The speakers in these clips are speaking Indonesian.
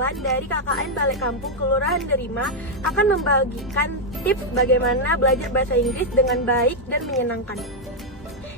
Alan dari KKN Balai Kampung Kelurahan Derima akan membagikan tips bagaimana belajar bahasa Inggris dengan baik dan menyenangkan.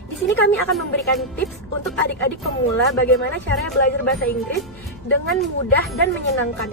Di sini kami akan memberikan tips untuk adik-adik pemula bagaimana caranya belajar bahasa Inggris dengan mudah dan menyenangkan.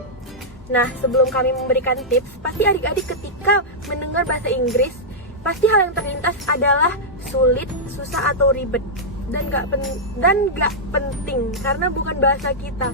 Nah, sebelum kami memberikan tips, pasti adik-adik ketika mendengar bahasa Inggris, pasti hal yang terlintas adalah sulit, susah, atau ribet. Dan gak penting karena bukan bahasa kita.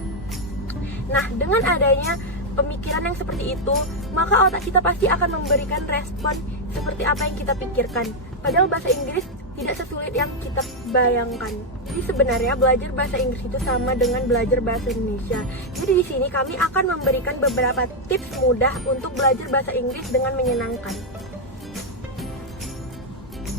Nah, dengan adanya pemikiran yang seperti itu, maka otak kita pasti akan memberikan respon seperti apa yang kita pikirkan. Padahal bahasa Inggris tidak sesulit yang kita bayangkan. Jadi sebenarnya belajar bahasa Inggris itu sama dengan belajar bahasa Indonesia. Jadi di sini kami akan memberikan beberapa tips mudah untuk belajar bahasa Inggris dengan menyenangkan.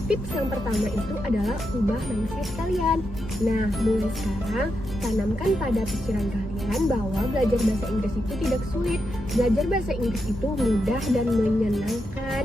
Tips yang pertama itu adalah ubah mindset kalian. Nah, mulai sekarang tanamkan pada pikiran kalian bahwa belajar bahasa Inggris itu tidak sulit. Belajar bahasa Inggris itu mudah dan menyenangkan.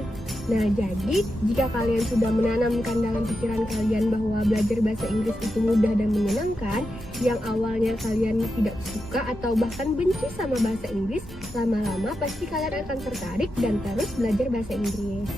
Nah, jadi jika kalian sudah menanamkan dalam pikiran kalian bahwa belajar bahasa Inggris itu mudah dan menyenangkan, yang awalnya kalian tidak suka atau bahkan benci sama bahasa Inggris, lama-lama pasti kalian akan tertarik dan terus belajar bahasa Inggris.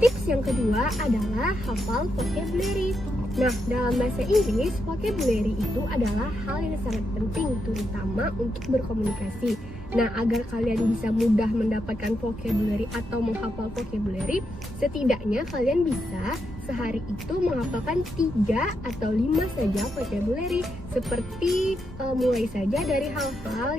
Tips yang kedua adalah hafal vocabulary. Nah, dalam bahasa Inggris, vocabulary itu adalah hal yang sangat penting, terutama untuk berkomunikasi. Nah, agar kalian bisa mudah mendapatkan vocabulary atau menghafal vocabulary, setidaknya kalian bisa sehari itu menghafalkan 3 atau 5 saja vocabulary. Seperti mulai saja dari hal-hal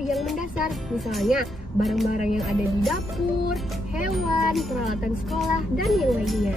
yang mendasar, misalnya barang-barang yang ada di dapur, hewan, peralatan sekolah, dan yang lainnya.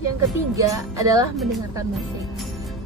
Yang ketiga adalah mendengarkan musik.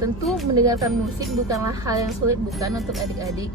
Tentu mendengarkan musik bukanlah hal yang sulit, bukan, untuk adik-adik.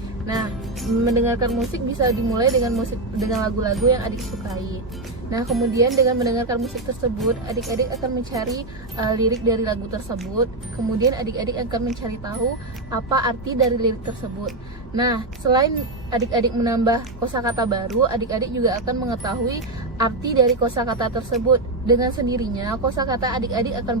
Nah, mendengarkan musik bisa dimulai dengan lagu-lagu yang adik sukai. Nah, kemudian dengan mendengarkan musik tersebut, adik-adik akan mencari lirik dari lagu tersebut. Kemudian adik-adik akan mencari tahu apa arti dari lirik tersebut. Nah, selain adik-adik menambah kosakata baru, adik-adik juga akan mengetahui arti dari kosakata tersebut. Dengan sendirinya, kosakata adik-adik akan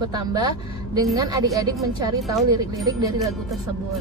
bertambah dengan adik-adik mencari tahu lirik-lirik dari lagu tersebut.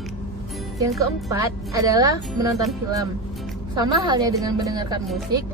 Yang keempat adalah menonton film. Sama halnya dengan mendengarkan musik,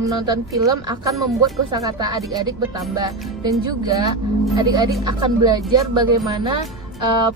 menonton film akan membuat kosakata adik-adik bertambah, dan juga adik-adik akan belajar bagaimana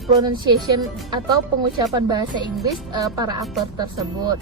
pronunciation atau pengucapan bahasa Inggris para aktor tersebut.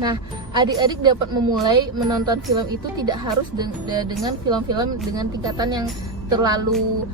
Nah, adik-adik dapat memulai menonton film itu tidak harus dengan film-film dengan tingkatan yang terlalu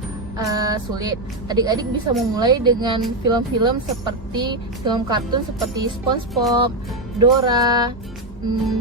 sulit. Adik-adik bisa memulai dengan film-film seperti film kartun seperti SpongeBob, Dora,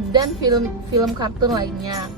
dan film-film kartun lainnya.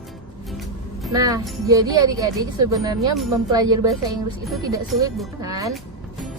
Nah, jadi adik-adik sebenarnya mempelajari bahasa Inggris itu tidak sulit, bukan?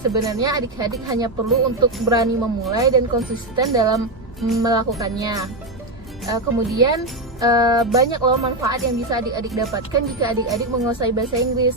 Sebenarnya adik-adik hanya perlu untuk berani memulai dan konsisten dalam melakukannya. Kemudian banyak loh manfaat yang bisa adik-adik dapatkan jika adik-adik menguasai bahasa Inggris.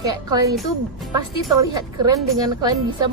Kayak kalian itu pasti terlihat keren dengan kalian bisa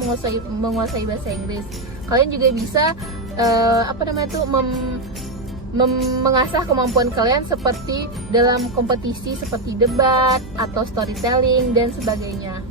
menguasai bahasa Inggris. Kalian juga bisa mengasah kemampuan kalian seperti dalam kompetisi seperti debat atau storytelling dan sebagainya.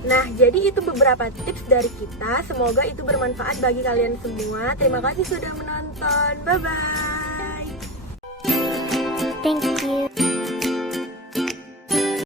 Nah, jadi itu beberapa tips dari kita. Semoga itu bermanfaat bagi kalian semua. Terima kasih sudah menonton. Bye-bye.